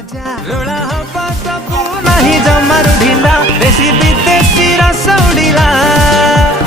लोड़ा हवा सबू नहीं जमारू ढीला देसी विदेशी रस उड़ीला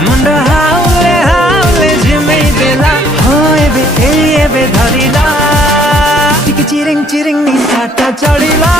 मुंड हाउले झिमेई देला हो एबे धरिला टिके चिरिंग चिरिंग निशाटा चढ़ीला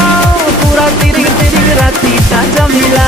पूरा तिरिंग तिरिंग रातीटा जमिला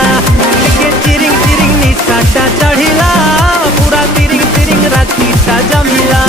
टिके चिरिंग चिरिंग निशाटा चढ़ीला पूरा तिरिंग तिरिंग रातीटा जमिला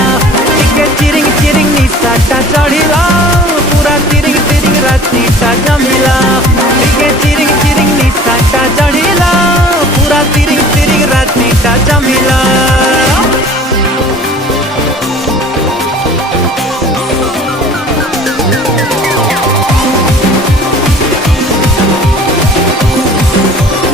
टिके चिरिंग चिरिंग निशाटा चढ़ीला पूरा तिरिंग तिरिंग रातीटा जमिला।